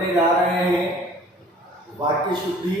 पढ़ने जा रहे हैं वाक्य शुद्धि।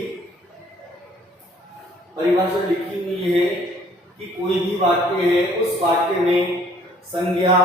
परिभाषा लिखी हुई है कि कोई भी वाक्य है, उस वाक्य में संज्ञा,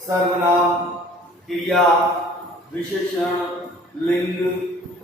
सर्वनाम, क्रिया, विशेषण, लिंग,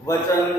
वचन,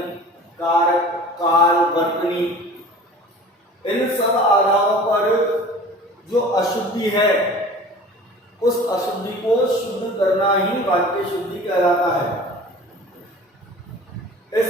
कारक, काल, वर्तनी, इन सब आधारों पर जो अशुद्धि है, उस अशुद्धि को शुद्ध करना ही वाक्य शुद्धि कहलाता है। इस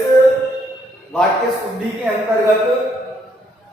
वाक्य शुद्धि के अंतर्गत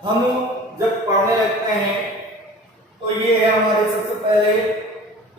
हम जब पढ़ने लगते हैं तो ये है हमारे सबसे पहले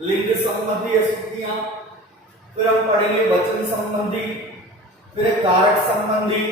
लिंग संबंधी अशुद्धियां, फिर हम पढ़ेंगे वचन संबंधी, फिर कारक संबंधी,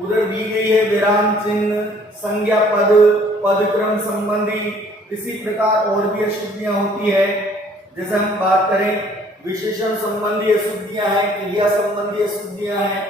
उधर दी गई है विराम चिन्ह, संज्ञा पद, पदक्रम संबंधी। इसी प्रकार और भी अशुद्धियां होती है। जैसे हम बात करें विशेषण संबंधी अशुद्धियां हैं, क्रिया संबंधी अशुद्धियां हैं।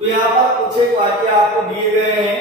तो यहाँ पर कुछ एक वाक्य आपको दिए गए हैं,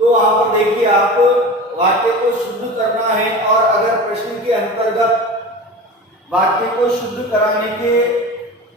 तो वहां पर देखिए आप वाक्य को शुद्ध करना है, और अगर प्रश्न के अंतर्गत वाक्य को शुद्ध कराने के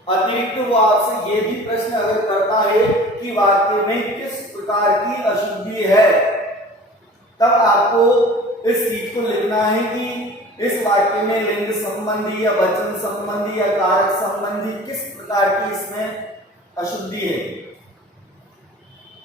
अतिरिक्त वो आपसे ये भी प्रश्न अगर करता है कि वाक्य में किस प्रकार की अशुद्धि है, तब आपको इस चीज को लिखना है कि इस वाक्य में लिंग संबंधी या वचन संबंधी या कारक संबंधी किस प्रकार की इसमें अशुद्धि है।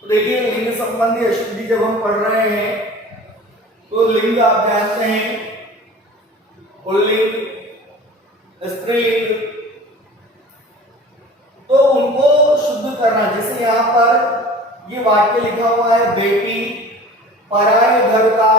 तो देखिए लिंग संबंधी अशुद्धि जब हम पढ़ रहे हैं तो लिंग आप जानते हैं, पुल्लिंग, स्त्रीलिंग, तो उनको शुद्ध करना। जैसे यहाँ पर ये वाक्य लिखा हुआ है, बेटी पराये घर का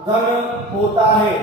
धन होता है,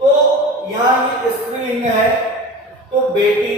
तो यहाँ ये स्त्रीलिंग है, तो बेटी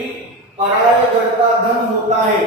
पराये घर का धन होता है।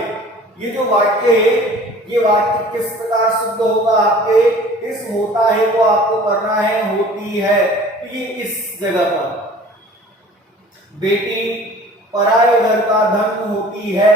ये जो वाक्य है, ये वाक्य किस प्रकार शुद्ध होगा आपके, इस होता है को आपको करना है होती है, तो ये इस जगह पर बेटी पराये घर का धन होती है,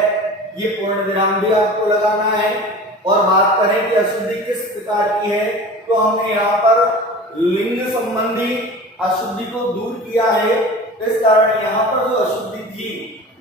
ये पूर्ण विराम भी आपको लगाना है। और बात करें कि अशुद्धि किस प्रकार की है, तो हमने यहाँ पर लिंग संबंधी अशुद्धि को दूर किया है, इस कारण यहाँ पर जो अशुद्धि थी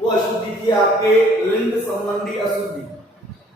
वो अशुद्धि थी आपके लिंग संबंधी अशुद्धि।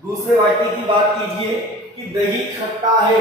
दूसरे वाक्य की बात कीजिए कि दही खट्टा है।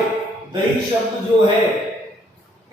दही शब्द जो है,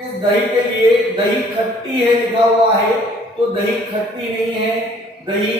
इस दही के लिए दही खट्टी है लिखा हुआ है, तो दही खट्टी नहीं है, दही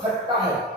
खट्टा है।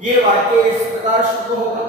ये वाक्य इस प्रकार शुद्ध होगा।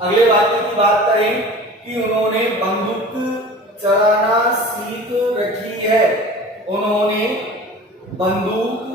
अगले वाक्य की बात करें कि उन्होंने बंदूक चलाना सीख रखी है। उन्होंने बंदूक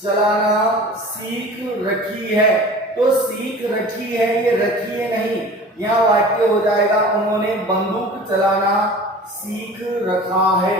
चलाना सीख रखी है, तो सीख रखी है, ये रखी है नहीं, यहाँ वाक्य हो जाएगा उन्होंने बंदूक चलाना सीख रखा है।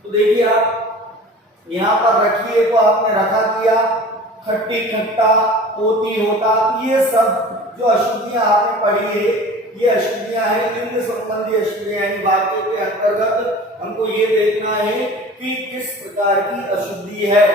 तो देखिए आप यहाँ पर रखिए को आपने रखा किया, खट्टी खट्टा, होती होता, ये सब जो अशुद्धियां आपने पढ़ी है, ये अशुद्धियां हैं लिंग संबंधी अशुद्धियां हैं। वाक्य के अंतर्गत हमको ये देखना है कि किस प्रकार की अशुद्धि है।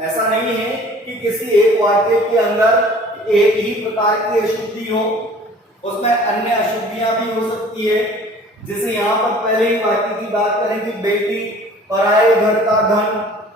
ऐसा नहीं है कि किसी एक वाक्य के अंदर एक ही प्रकार की अशुद्धि हो, उसमें अन्य अशुद्धियां भी हो सकती है। जैसे यहाँ पर पहले ही वाक्य की बात करें कि बेटी पराये घर का धन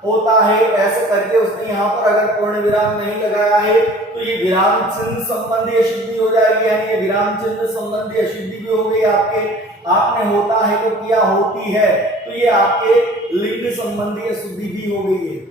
होता है, ऐसे करके उसने यहाँ पर अगर पूर्ण विराम नहीं लगाया है तो ये विराम चिन्ह संबंधी अशुद्धि हो जाएगी, यानी ये विराम चिन्ह संबंधी अशुद्धि भी हो गई आपके। आपने होता है तो किया होती है, तो ये आपके लिंग संबंधी अशुद्धि भी हो गई है।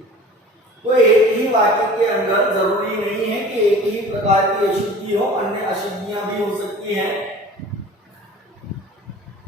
तो एक ही वाक्य के अंदर जरूरी नहीं है कि एक ही प्रकार की अशुद्धि हो, अन्य अशुद्धियां भी हो सकती हैं।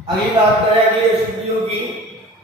अगली बात करें अगली अशुद्धियों की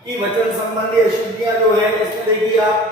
कि वचन संबंधी अशुद्धियां जो है, इसमें देखिए आप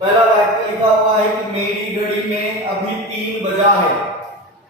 पहला वाक्य लिखा हुआ है कि मेरी घड़ी में अभी 3 बजा है,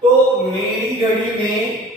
तो मेरी घड़ी में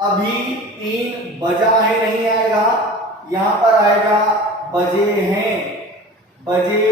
अभी 3 बजा है नहीं आएगा, यहां पर आएगा बजे हैं, बजे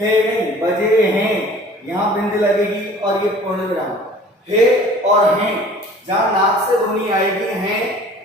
है नहीं, बजे हैं, यहां बिंदु लगेगी और ये पूर्ण विराम है और हैं, जहां नाक से ध्वनि आएगी हैं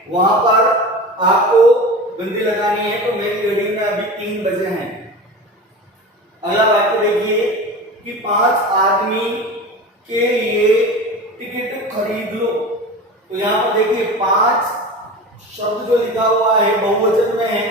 वहां पर आपको बिंदी लगानी है। तो मेरी घड़ी में अभी 3 बजे हैं। अगला वाक्य देखिए कि 5 आदमी के लिए टिकट खरीद लो, तो यहाँ पर देखिए 5 शब्द जो लिखा हुआ है बहुवचन में है,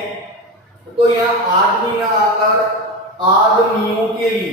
तो यहाँ आदमी ना आकर आदमियों के लिए,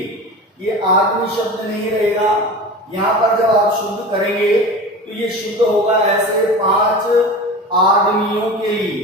ये आदमी शब्द नहीं रहेगा यहां पर। जब आप शुद्ध करेंगे तो ये शुद्ध होगा ऐसे 5 आदमियों के लिए।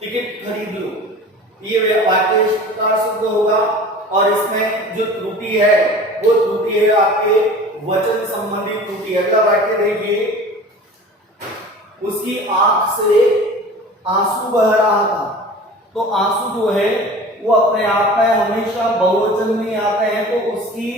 टिकट खरीद लो, ये वाक्य इस प्रकार शुद्ध होगा। और इसमें जो त्रुटि है वो त्रुटि है आपके वचन संबंधी त्रुटि। अगला वाक्य देखिए, उसकी आंख से आंसू बह रहा था। तो आंसू जो है वो अपने आप में हमेशा बहुवचन में आते हैं, तो उसकी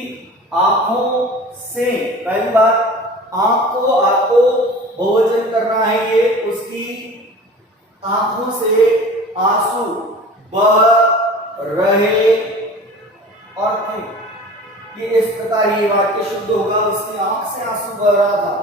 आंखों से, पहली बात आंख को आपको बहुवचन करना है, ये उसकी आंखों से आंसू बह रहे और थे। ये इस प्रकार ये वाक्य शुद्ध होगा, उसकी आंख से आंसू बह रहा था।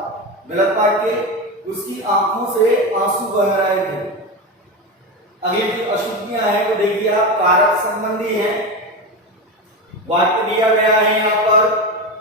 गलत वाक्य, उसकी आंखों से आंसू बह रहे थे। अगली जो अशुद्धियां हैं वो देखिए आप, कारक संबंधी हैं। वाक्य दिया गया है यहाँ पर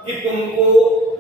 कि तुमको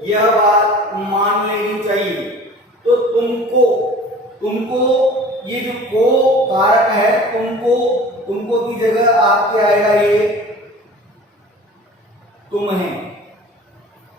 यह बात मान लेनी चाहिए। तो तुमको ये जो को कारक है, तुमको की जगह आपके आएगा ये तुम्हें,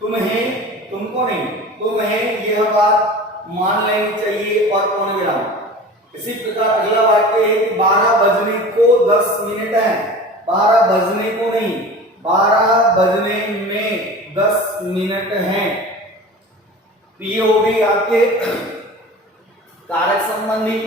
तुमको नहीं, तुम्हें यह बात मान लेनी चाहिए और पूर्ण विराम। इसी प्रकार अगला वाक्य है कि 12 बजने को 10 मिनट है। 12 बजने को नहीं, 12 बजने में 10 मिनट हैं। तो ये हो गई आपके कारक संबंधी।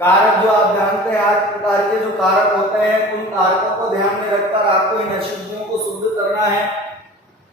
कारक जो आप जानते हैं, आज प्रकार के जो कारक होते हैं, उन कारकों को ध्यान में रखकर आपको इन अशुद्धियों को शुद्ध करना है।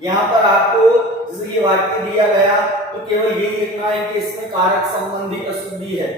यहाँ पर आपको जैसे ये वाक्य दिया गया तो केवल ये लिखना है कि इसमें कारक संबंधी अशुद्धि है,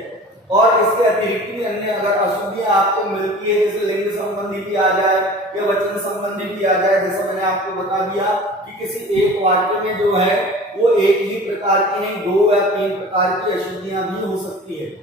और इसके अतिरिक्त भी अन्य अगर अशुद्धियां आपको मिलती है, जैसे लिंग संबंधी भी आ जाए या वचन संबंधी भी आ जाए, जैसे मैंने आपको बता दिया कि किसी एक वाक्य में जो है वो एक ही प्रकार की नहीं, 2 या 3 प्रकार की अशुद्धियां भी हो सकती है।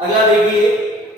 अगला देखिए,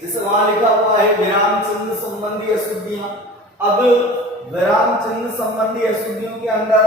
जैसे वहां लिखा हुआ है विराम चिन्ह संबंधी अशुद्धियां। अब विराम चिन्ह संबंधी अशुद्धियों के अंदर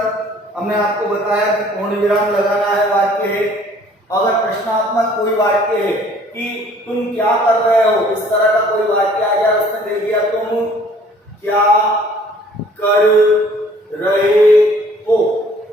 हमने आपको बताया कि पूर्ण विराम लगाना है वाक्य है। अगर प्रश्नात्मक कोई वाक्य है कि तुम क्या कर रहे हो, इस तरह का कोई वाक्य आ गया, उसमें दे दिया तुम क्या कर रहे हो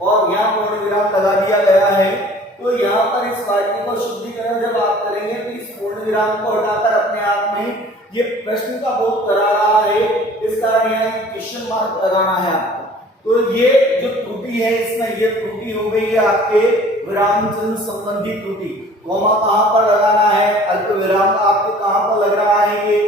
और यहाँ पूर्ण विराम लगा दिया गया है, तो यहाँ पर इस वाक्य को शुद्धिकरण जब आप करेंगे तो इस पूर्ण विराम को हटाकर अपने आप में ये प्रश्न का बोध करा रहा है, इस कारण यहाँ क्वेश्चन मार्क लगाना है आपको। तो ये जो त्रुटि है इसमें, ये त्रुटि हो गई है आपके विराम चिन्ह संबंधी त्रुटि। कॉमा कहां पर लगाना है, अल्प विराम आपके कहां पर लग रहा है, ये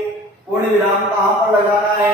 पूर्ण विराम कहां पर लगाना है,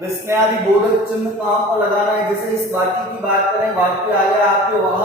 विस्मयादि बोधक चिन्ह कहां पर लगाना है। जैसे इस वाक्य की बात करें, वाक्य आ गया आपके वह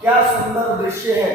क्या सुंदर दृश्य है,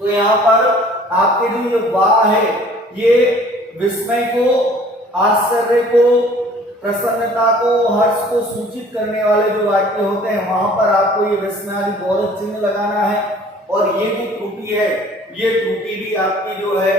तो यहाँ पर आपके जो ये वाह है, ये विस्मय को, आश्चर्य को, प्रसन्नता को, हर्ष को सूचित करने वाले जो वाक्य होते हैं, वहां पर आपको ये विस्मयादि बोधक चिन्ह लगाना है। और ये जो त्रुटि है, ये त्रुटि भी आपकी जो है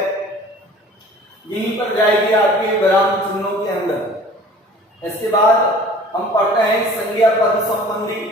यहीं पर जाएगी आपके विराम चिन्हों के अंदर। इसके बाद हम पढ़ते हैं संज्ञा पद संबंधी,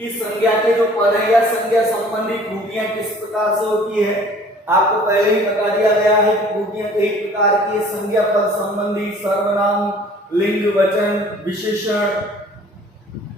कि संज्ञा के जो पद है या संज्ञा संबंधी त्रुटियां किस प्रकार से होती है। आपको पहले ही बता दिया गया है कि त्रुटियां कई प्रकार की, संज्ञा पद संबंधी सर्वनाम, लिंग, वचन, विशेषण,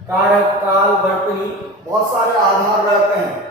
कारक, काल, वर्तनी, बहुत सारे आधार रहते हैं।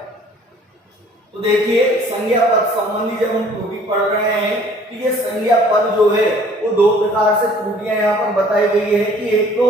तो देखिए संज्ञा पद संबंधी जब हम त्रुटि पढ़ रहे हैं तो ये संज्ञा पद जो है वो 2 प्रकार से त्रुटियां यहाँ पर बताई गई है कि एक तो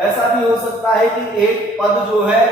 ऐसा भी हो सकता है कि एक पद जो है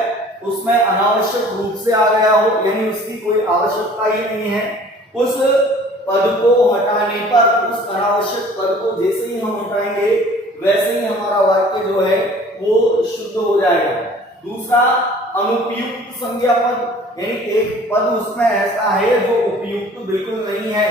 उसमें अनावश्यक रूप से आ गया हो, यानी उसकी कोई आवश्यकता ही नहीं है। उस पद को हटाने पर, उस अनावश्यक पद को जैसे ही हम हटाएंगे वैसे ही हमारा वाक्य जो है वो शुद्ध हो जाएगा। दूसरा अनुपयुक्त संज्ञा पद, यानी एक पद उसमें ऐसा है जो उपयुक्त बिल्कुल नहीं है,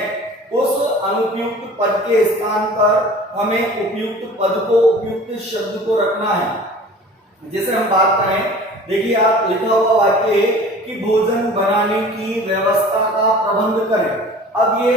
उस अनुपयुक्त पद के स्थान पर हमें उपयुक्त पद को, उपयुक्त शब्द को रखना है। जैसे हम बात करें, देखिए आप लिखा हुआ वाक्य है कि भोजन बनाने की व्यवस्था का प्रबंध करें। अब ये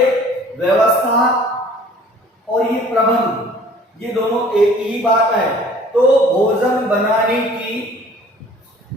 व्यवस्था और ये प्रबंध, ये दोनों एक ही बात है। तो भोजन बनाने की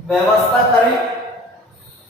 व्यवस्था करें,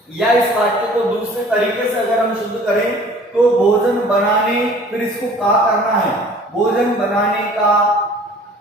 या इस वाक्य को दूसरे तरीके से अगर हम शुद्ध करें तो भोजन बनाने, फिर इसको क्या करना है, भोजन बनाने का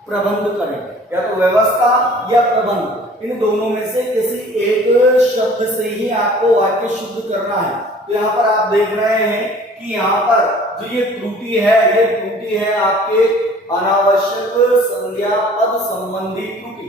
प्रबंध करें, या तो व्यवस्था या प्रबंध, इन दोनों में से किसी एक शब्द से ही आपको वाक्य शुद्ध करना है। तो यहाँ पर आप देख रहे हैं कि यहाँ पर जो ये त्रुटि है, ये त्रुटि है आपके अनावश्यक संज्ञा पद संबंधी त्रुटि।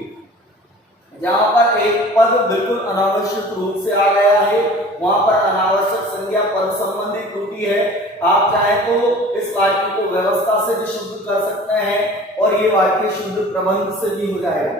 जहां पर एक पद बिल्कुल अनावश्यक रूप से आ गया है, वहां पर अनावश्यक संज्ञा पद संबंधी त्रुटि है। आप चाहे तो इस वाक्य को व्यवस्था से भी शुद्ध कर सकते हैं और ये वाक्य शुद्ध प्रबंध से भी हो जाएगा।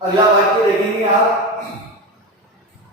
अगला वाक्य देखेंगे आप,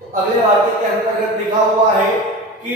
तो अगले वाक्य के अंतर्गत लिखा हुआ है कि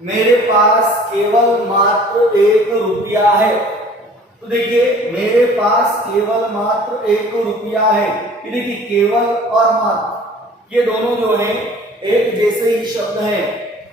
मेरे पास केवल मात्र 1 रुपया है। तो देखिए, मेरे पास केवल मात्र 1 रुपया है। ये देखिए, केवल और मात्र ये दोनों जो हैं एक जैसे ही शब्द हैं।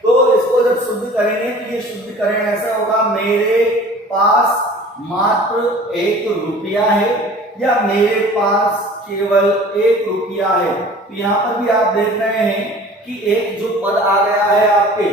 तो इसको जब शुद्ध करेंगे तो ये शुद्ध करें ऐसा होगा, मेरे पास मात्र 1 रुपया है या मेरे पास केवल 1 रुपया है। तो यहाँ पर भी आप देख रहे हैं कि एक जो पद आ गया है आपके,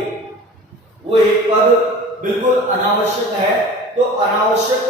वो एक पद बिल्कुल अनावश्यक है। तो अनावश्यक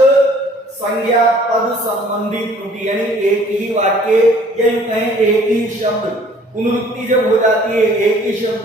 संज्ञा पद संबंधी त्रुटि, यानी एक ही वाक्य या यूं कहें एक ही शब्द पुनरुक्ति जब हो जाती है, एक ही शब्द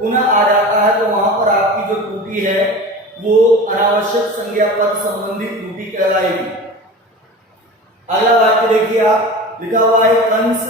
पुनः आ जाता है, तो वहां पर आपकी जो त्रुटि है वो अनावश्यक संज्ञा पद संबंधी त्रुटि कहलाएगी। अगला वाक्य देखिए आप, लिखा हुआ है कंस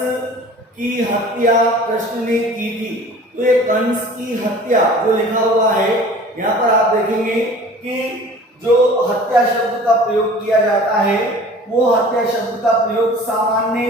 की हत्या कृष्ण ने की थी। तो ये कंस की हत्या जो लिखा हुआ है, यहाँ पर आप देखेंगे कि जो हत्या शब्द का प्रयोग किया जाता है, वो हत्या शब्द का प्रयोग सामान्य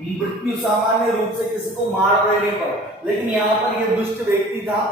मृत्यु, सामान्य रूप से किसी को मार देने पर, लेकिन यहाँ पर ये दुष्ट व्यक्ति था,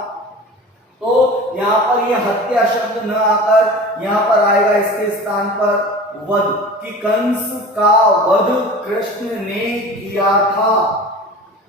तो यहाँ पर ये हत्या शब्द न आकर यहाँ पर आएगा इसके स्थान पर वध, कि कंस का वध कृष्ण ने किया था।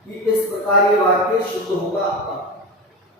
ये इस प्रकार ये वाक्य शुद्ध होगा आपका।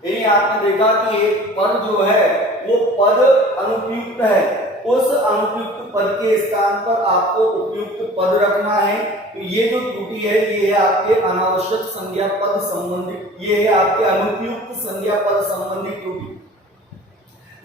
यही आपने देखा कि एक पद जो है वो पद अनुपयुक्त है, उस अनुपयुक्त पद के स्थान पर आपको उपयुक्त पद रखना है। तो ये जो त्रुटि है ये है आपके अनावश्यक संज्ञा पद संबंधी, ये है आपके अनुपयुक्त संज्ञा पद संबंधी त्रुटि।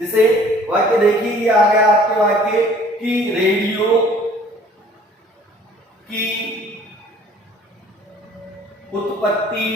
जैसे वाक्य देखिए, ये आ गया आपके वाक्य कि रेडियो की उत्पत्ति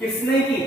किसने की।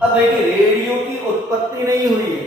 अब देखिए, रेडियो की उत्पत्ति नहीं हुई है,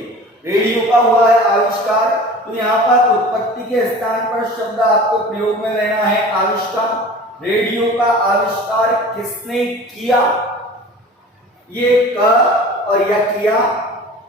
रेडियो का हुआ है आविष्कार। तो यहाँ पर उत्पत्ति के स्थान पर शब्द आपको प्रयोग में लेना है आविष्कार। रेडियो का आविष्कार किसने किया, ये क और या किया,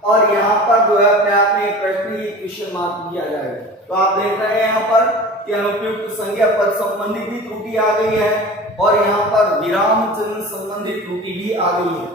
और यहाँ पर जो है अपने आप में एक प्रश्न, ये क्वेश्चन मार्क दिया जाएगा। तो आप देख रहे हैं यहाँ पर कि अनुपयुक्त संज्ञा पद संबंधी भी त्रुटि आ गई है और यहाँ पर विराम चिन्ह संबंधी त्रुटि भी आ गई है।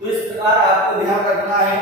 तो इस प्रकार आपको ध्यान रखना है।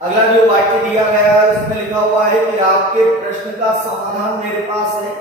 अगला जो वाक्य दिया गया है उसमें लिखा हुआ है कि आपके प्रश्न का समाधान मेरे पास है।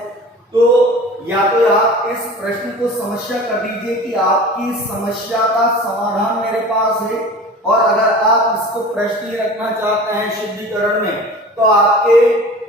तो या तो आप इस प्रश्न को समस्या कर दीजिए कि आपकी समस्या का समाधान मेरे पास है, और अगर आप इसको प्रश्न ही रखना चाहते हैं शुद्धिकरण में, तो आपके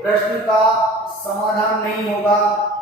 प्रश्न का समाधान नहीं होगा,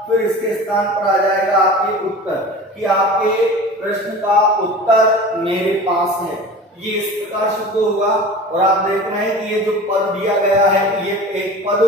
फिर इसके स्थान पर आ जाएगा आपके उत्तर, कि आपके प्रश्न का उत्तर मेरे पास है। ये इस प्रकार शुद्ध होगा। और आप देख रहे हैं कि ये जो पद दिया गया है, ये एक पद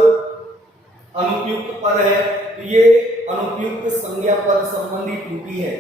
अनुपयुक्त पद है, तो ये अनुपयुक्त संज्ञा पद संबंधी त्रुटि है।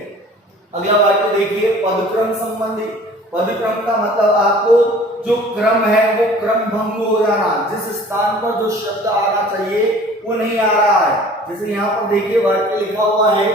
अगला वाक्य देखिए, पदक्रम संबंधी। पदक्रम का मतलब आपको जो क्रम है वो क्रम भंग हो जाना, जिस स्थान पर जो शब्द आना चाहिए वो नहीं आ रहा है। जैसे यहाँ पर देखिए वाक्य लिखा हुआ है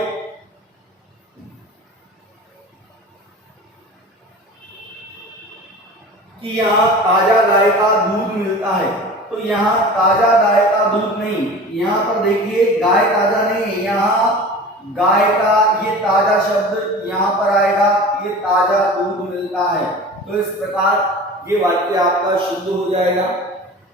कि यहाँ ताजा गाय का दूध मिलता है, तो यहाँ ताजा गाय का दूध नहीं, यहाँ पर देखिए गाय ताजा नहीं, यहाँ गाय का ये ताजा शब्द यहाँ पर आएगा, ये ताजा दूध मिलता है। तो इस प्रकार ये वाक्य आपका शुद्ध हो जाएगा।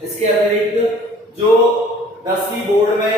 इसके अतिरिक्त जो 10वीं बोर्ड में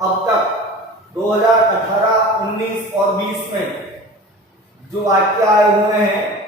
अब तक 2018, 19 और 20 में जो वाक्य आए हुए हैं,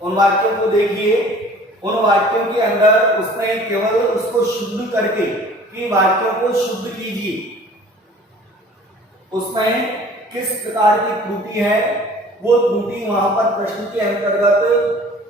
उन वाक्यों को देखिए। उन वाक्यों के अंदर उसने केवल उसको शुद्ध करके कि वाक्यों को शुद्ध कीजिए, उसमें किस प्रकार की त्रुटि है वो त्रुटि वहां पर प्रश्न के अंतर्गत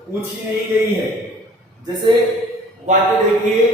पूछी नहीं गई है। जैसे वाक्य देखिए,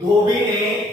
धोबी ने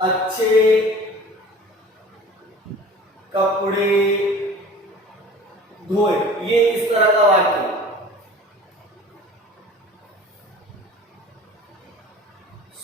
अच्छे कपड़े धोए, ये इस तरह का वाक्य।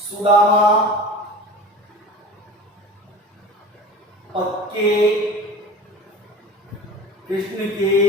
सुदामा पक्के कृष्ण के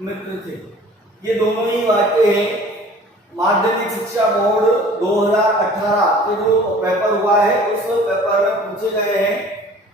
मित्र थे। ये दोनों ही वाक्य हैं। माध्यमिक शिक्षा बोर्ड 2018 के जो पेपर हुआ है उस पेपर में पूछे गए हैं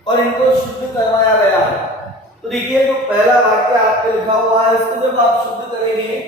और इनको शुद्ध करवाया गया है। तो देखिए, जो पहला वाक्य आपके लिखा हुआ है इसको जब आप शुद्ध करेंगे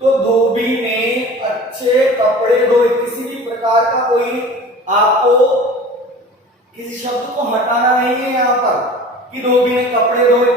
तो धोबी ने अच्छे कपड़े धोए। किसी भी प्रकार का कोई आपको किसी शब्द को हटाना नहीं है यहाँ पर कि धोबी ने कपड़े धोए।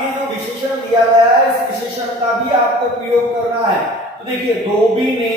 ये जो विशेषण दिया गया है इस विशेषण का भी आपको प्रयोग करना है। तो देखिए, धोबी ने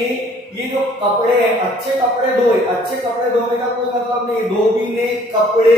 ये जो कपड़े हैं अच्छे कपड़े धोए, अच्छे कपड़े धोने का कोई मतलब नहीं। धोबी ने कपड़े,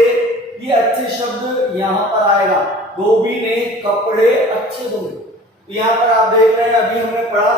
ये अच्छे शब्द यहाँ पर आएगा। धोबी ने कपड़े अच्छे धोए। यहाँ पर आप देख रहे हैं, अभी हमने पढ़ा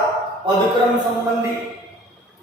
पदक्रम संबंधी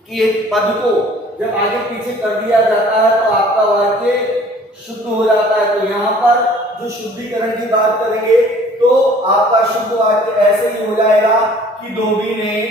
कि एक पद को जब आगे पीछे कर दिया जाता है तो आपका वाक्य शुद्ध हो जाता है। तो यहाँ पर जो शुद्धिकरण की बात करेंगे तो आपका शुद्ध वाक्य ऐसे ही हो जाएगा कि धोबी ने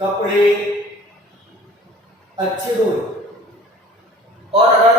कपड़े अच्छे धोए। और अगर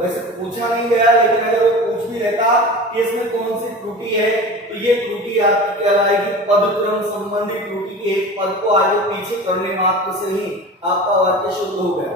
वैसे पूछा नहीं गया लेकिन अगर वो पूछ भी लेता कि इसमें कौन सी त्रुटि है तो ये त्रुटि आपकी कहलाएगी पदक्रम संबंधी त्रुटि। के एक पद को आगे पीछे करने मात्र से ही आपका वाक्य शुद्ध हो गया।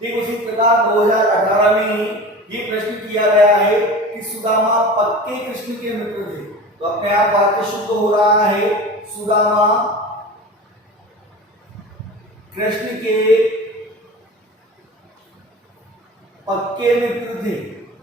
ठीक उसी प्रकार 2018 में ही ये प्रश्न किया गया है कि सुदामा पक्के कृष्ण के मित्र थे। तो अपने आप वाक्य शुद्ध हो रहा है, सुदामा कृष्ण के पक्के मित्र थे।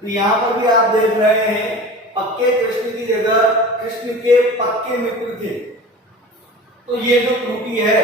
तो यहां पर भी आप देख रहे हैं पक्के कृष्ण की जगह कृष्ण के पक्के मित्र थे। तो ये जो त्रुटि है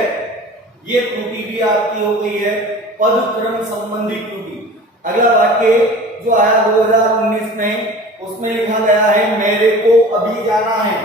ये त्रुटि भी आपकी हो गई है पदक्रम संबंधी त्रुटि। अगला वाक्य जो आया 2019 में उसमें लिखा गया है मेरे को अभी जाना है।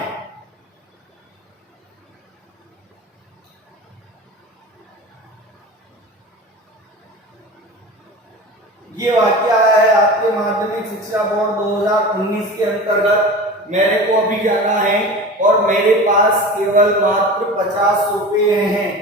ये वाक्य आया है आपके माध्यमिक शिक्षा बोर्ड 2019 के अंतर्गत। मेरे को अभी जाना है और मेरे पास केवल मात्र 50 रुपए हैं।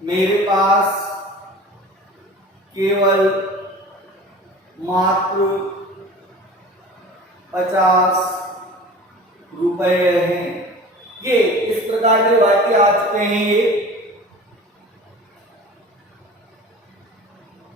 मेरे पास केवल मात्र 50 रुपए हैं। ये इस प्रकार के वाक्य आ चुके हैं। ये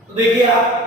तो देखिए आप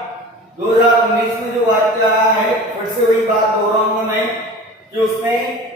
2019 में जो वाक्य आया है फिर से वही बात दोहराऊंगा मैं कि उसमें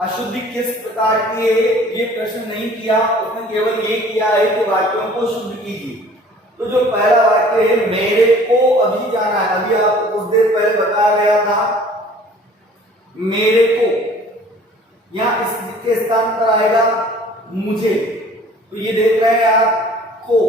अशुद्धि किस प्रकार की है ये प्रश्न नहीं किया। उसने केवल ये किया है कि वाक्यों को शुद्ध कीजिए। तो जो पहला वाक्य है मेरे को अभी जाना है, अभी आपको कुछ देर पहले बताया गया था मेरे को, यहां इसके स्थान पर आएगा मुझे। तो ये देख रहे हैं आप को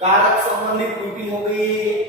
कारक संबंधी त्रुटि हो गई।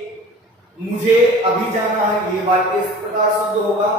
मुझे अभी जाना है ये वाक्य इस प्रकार शुद्ध होगा।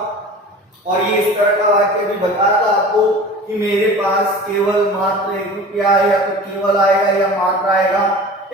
और ये इस तरह का वाक्य भी बताया था आपको कि मेरे पास केवल मात्र 1 रुपया है, या तो केवल आएगा या मात्र आएगा।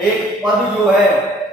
एक पद जो है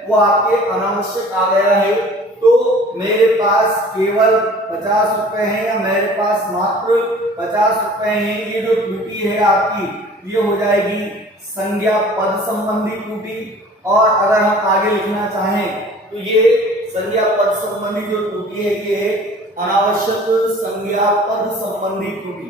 वो आपके अनावश्यक आ गया है। तो मेरे पास केवल 50 रुपए हैं या मेरे पास मात्र 50 रुपए हैं, ये जो त्रुटि है आपकी ये हो जाएगी संज्ञा पद संबंधी त्रुटि। और अगर हम आगे लिखना चाहें तो ये संज्ञा पद संबंधी जो त्रुटि है ये है अनावश्यक संज्ञा पद संबंधी त्रुटि।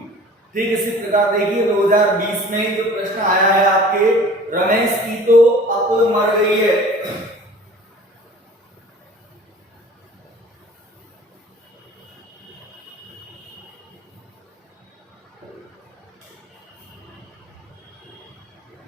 ठीक इसी प्रकार देखिए 2020 में जो प्रश्न आया है आपके रमेश की तो अकुल मर गई है।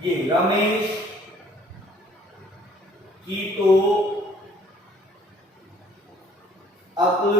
ये रमेश की तो अकुल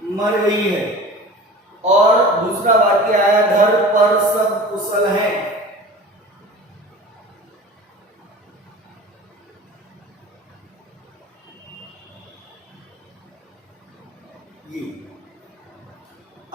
मर गई है। और दूसरा वाक्य आया घर पर सब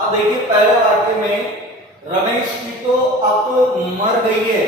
अब देखिए पहले वाक्य में रमेश की तो अक्ल मर गई है,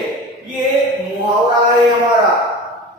ये मुहावरा है हमारा,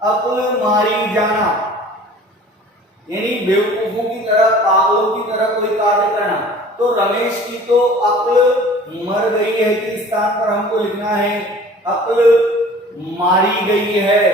अक्ल मारी जाना, यानी बेवकूफों की तरह, पागलों की तरह कोई कार्य करना। तो रमेश की तो अक्ल मर गई है के स्थान पर हमको लिखना है अक्ल मारी गई है।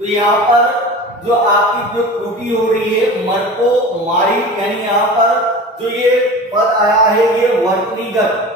तो यहाँ पर जो आपकी जो त्रुटि हो रही है, मर को मारी, यानी यहाँ पर जो ये पद आया है ये वर्तनीगत,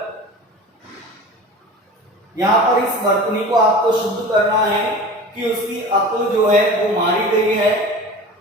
यहाँ पर इस वर्तनी को आपको शुद्ध करना है कि उसकी अक्ल जो है वो मारी गई है।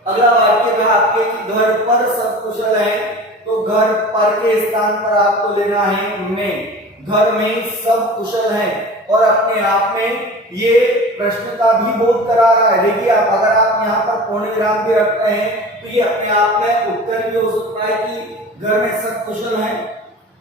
अगला वाक्य में आपके कि घर पर सब कुशल है, तो घर पर के स्थान पर आपको लेना है में, घर में सब कुशल है। और अपने आप में ये प्रश्न का भी बोध करा रहा है। देखिए आप अगर आप यहाँ पर पूर्ण विराम भी रखते हैं तो ये अपने आप में उत्तर भी हो सकता है कि घर में सब कुशल है,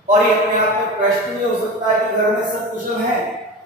और ये अपने आप में प्रश्न भी हो सकता है कि घर में सब कुशल है।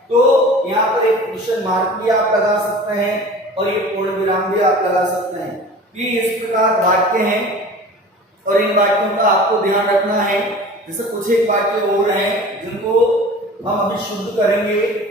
तो यहाँ पर एक क्वेश्चन मार्क भी आप लगा सकते हैं और ये पूर्ण विराम भी आप लगा सकते हैं। ये इस प्रकार वाक्य हैं और इन वाक्यों का आपको ध्यान रखना है। जैसे कुछ एक वाक्य और हैं जिनको हम अभी शुद्ध करेंगे।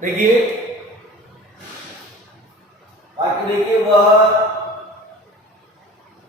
देखिए वाक्य देखिए, वह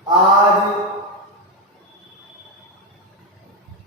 आज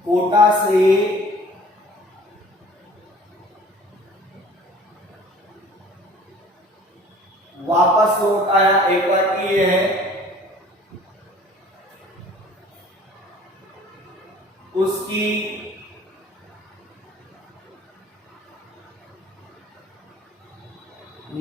कोटा से वापस लौट आया। एक वाक्य ये है, उसकी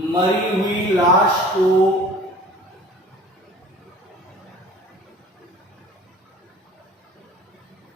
मरी हुई लाश को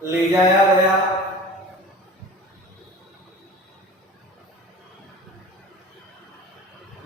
ले जाया गया।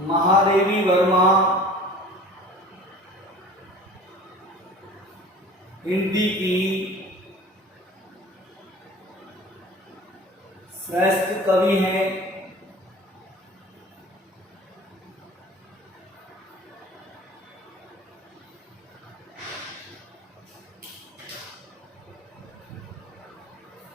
महादेवी वर्मा हिंदी की श्रेष्ठ कवि हैं।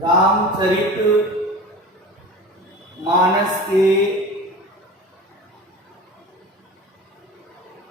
रामचरित मानस के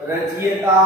रचयिता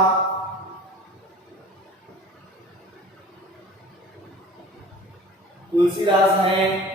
तुलसीदास हैं।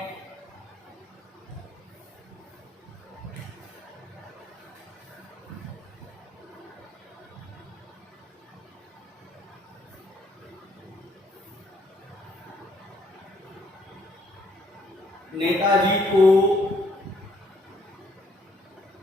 नेताजी को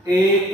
एक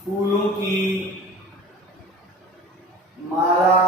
फूलों की माला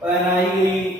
पहनाई गई।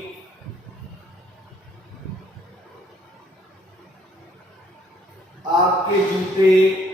आपके जूते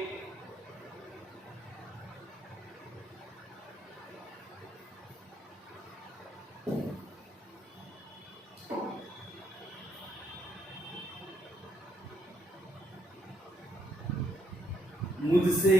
मुझसे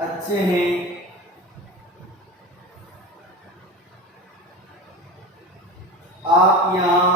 अच्छे हैं। आप यहाँ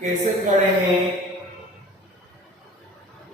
कैसे खड़े हैं।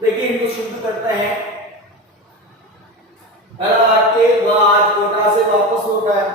देखिए इनको शुद्ध करते हैं। पहला वाक्य, वह आज कोटा से वापस लौट आया।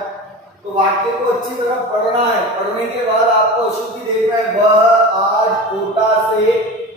तो वाक्य को अच्छी तरह पढ़ना है। पढ़ने के बाद आपको अशुद्धि देखना है। वह आज कोटा से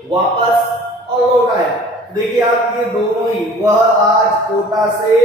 वापस और लौट आया। देखिए आप ये दोनों ही, वह आज कोटा से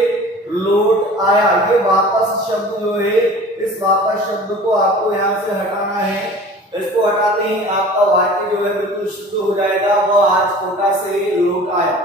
लौट आया, ये वापस शब्द जो है, इस वापस शब्द को आपको यहाँ से हटाना है। इसको हटाते ही आपका वाक्य जो है बिल्कुल शुद्ध हो जाएगा। वह आज कोटा से लौट आया।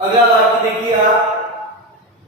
अगला वाक्य देखिए आप,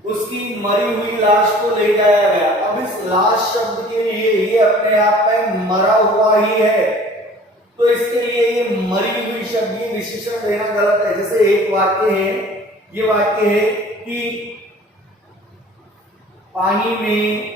उसकी मरी हुई लाश को ले जाया गया। अब इस लाश शब्द के लिए ये ये अपने आप में मरा हुआ ही है, तो इसके लिए ये मरी हुई शब्द ये विशेषण देना गलत है। जैसे एक वाक्य है, ये वाक्य है कि पानी में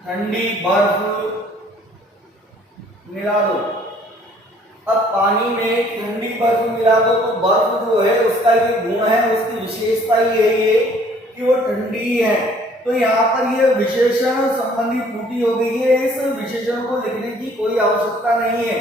ठंडी बर्फ मिला दो। अब पानी में ठंडी बर्फ मिला दो तो बर्फ जो है उसका जो गुण है, उसकी विशेषता ही यही है कि वो ठंडी है। तो यहाँ पर ये विशेषण संबंधी त्रुटि हो गई है, इस विशेषण को लिखने की कोई आवश्यकता नहीं है।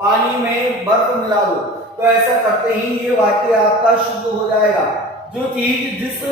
पानी में बर्फ मिला दो, तो ऐसा करते ही ये वाक्य आपका शुद्ध हो जाएगा। जो चीज जिस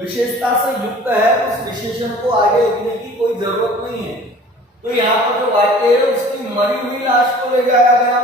विशेषता से युक्त है उस विशेषण को आगे लिखने की कोई जरूरत नहीं है। तो यहाँ पर जो वाक्य है उसकी मरी हुई लाश को ले जाया गया,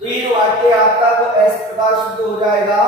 तो ये वाक्य आपका तो इस प्रकार शुद्ध हो जाएगा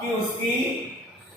कि उसकी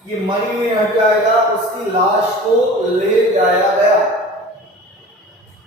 ये मरी हुई हट जाएगा, उसकी लाश को ले जाया गया।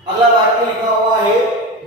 अगला वाक्य लिखा हुआ है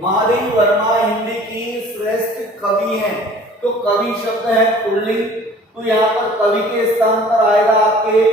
महादेव वर्मा हिंदी की श्रेष्ठ कवि हैं। तो कवि शब्द है पुल्लिंग, तो यहाँ पर कवि के स्थान पर आएगा आपके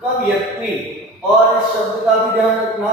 कवयित्री, और इस शब्द का भी ध्यान रखना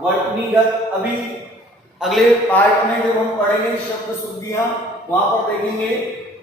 वर्तनीगत। अभी अगले पार्ट में जब हम पढ़ेंगे शब्द शुद्धियां, वहां पर देखेंगे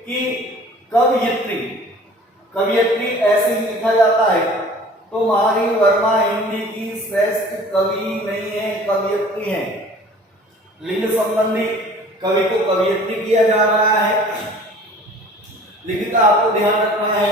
कि कवयित्री, कवयित्री ऐसे ही लिखा जाता है। तो महादेव वर्मा हिंदी की श्रेष्ठ कवि नहीं है, कवयित्री है। लिंग संबंधी कवि को कवयित्री किया जा रहा है। लिखित आपको ध्यान रखना है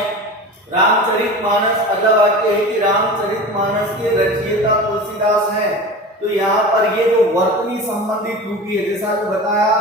रामचरितमानस। अगला वाक्य है कि रामचरितमानस के रचयिता तुलसीदास हैं। तो यहाँ पर ये जो वर्तनी संबंधी त्रुटि है, जैसा कि बताया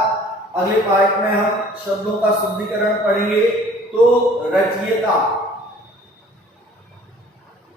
अगले पार्ट में हम शब्दों का शुद्धिकरण पढ़ेंगे। तो रचयिता,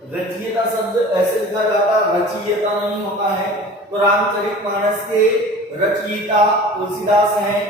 रचयिता शब्द ऐसे लिखा जाता है, रचयिता नहीं होता है। तो रामचरितमानस के रचयिता तुलसीदास हैं,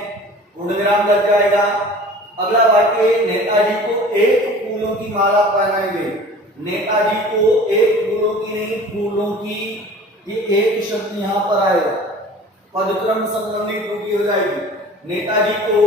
गुणग्राम लग जाएगा। अगला वाक्य नेताजी को एक फूलों की माला पहनाई गई। नेताजी को एक फूलों की नहीं, फूलों की, ये एक शब्द यहाँ पर आएगा, पदक्रम संबंधी त्रुटि हो जाएगी। नेताजी को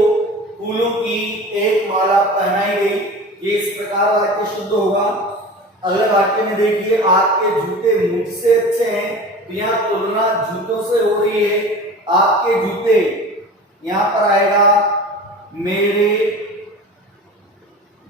फूलों की एक माला पहनाई गई, ये इस प्रकार वाक्य शुद्ध होगा। अगले वाक्य में देखिए आपके जूते मुझसे अच्छे हैं, तो यहाँ तुलना जूतों से हो रही है। आपके जूते यहाँ पर आएगा मेरे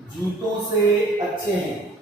जूतों से अच्छे हैं।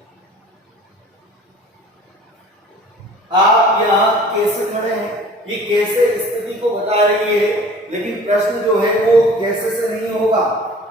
आप यहाँ कैसे खड़े हैं, ये कैसे स्थिति को बता रही है, लेकिन प्रश्न जो है वो कैसे से नहीं होगा,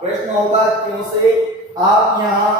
प्रश्न होगा क्यों से। आप यहाँ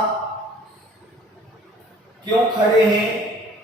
क्यों खड़े हैं,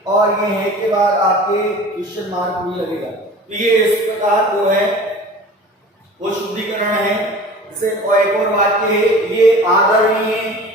और ये है के बाद आपके क्वेश्चन मार्क भी लगेगा। तो ये इस प्रकार जो है वो शुद्धिकरण है। जैसे और एक और वाक्य है, ये आदरणीय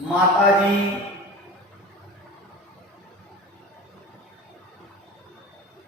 माताजी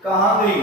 कहां गई।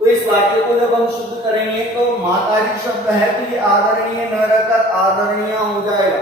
तो इस वाक्य को जब हम शुद्ध करेंगे तो माताजी शब्द है तो ये आदरणीय न रहकर आदरणीय हो जाएगा।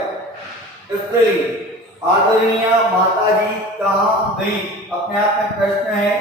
इसके लिए आदरणीय माताजी कहां गई अपने आप में प्रश्न है,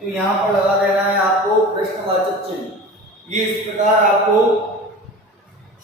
तो यहां पर लगा देना है आपको प्रश्नवाचक चिन्ह। ये इस प्रकार आपको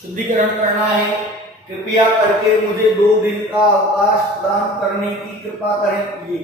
शुद्धिकरण करना है। कृपया करके मुझे 2 दिन का अवकाश प्रदान करने की कृपा करें। ये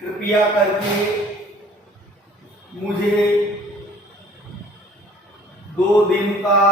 कृपया करके मुझे 2 दिन का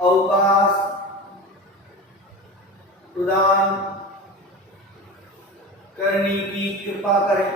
अवकाश प्रदान करने की कृपा करें।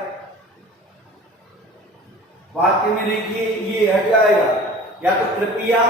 वाक्य में देखिए ये हट जाएगा, या तो कृपया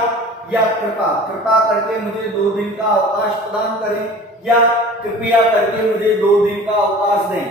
या कृपा। कृपा करके मुझे 2 दिन का अवकाश प्रदान करें, या कृपया करके मुझे 2 दिन का अवकाश दें।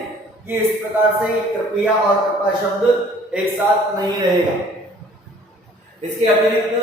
ये इस प्रकार से कृपया और कृपा शब्द एक साथ नहीं रहेगा। इसके अतिरिक्त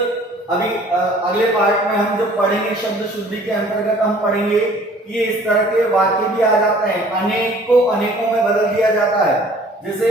अभी अगले पार्ट में हम जो पढ़ेंगे शब्द शुद्धि के अंतर्गत हम पढ़ेंगे ये इस तरह के वाक्य भी आ जाते हैं, अनेक को अनेकों में बदल दिया जाता है। जैसे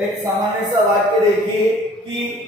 एक सामान्य सा वाक्य देखिए कि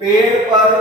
पेड़ पर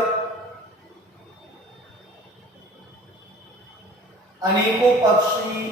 अनेकों पक्षी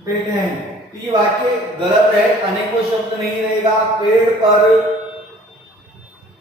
बैठे हैं, तो ये वाक्य गलत है, अनेकों शब्द नहीं रहेगा। पेड़ पर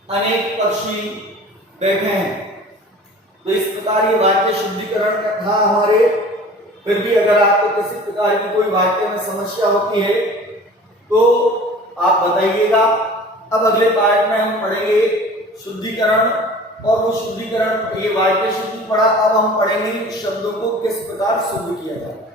अनेक पक्षी बैठे हैं। तो इस प्रकार ये वाक्य शुद्धिकरण का था हमारे। फिर भी अगर आपको किसी प्रकार की कोई वाक्य में समस्या होती है तो आप बताइएगा। अब अगले पार्ट में हम पढ़ेंगे शुद्धिकरण, और वो शुद्धिकरण, ये वाक्य शुद्धि पढ़ा, अब हम पढ़ेंगे शब्दों को किस प्रकार शुद्ध किया जाए।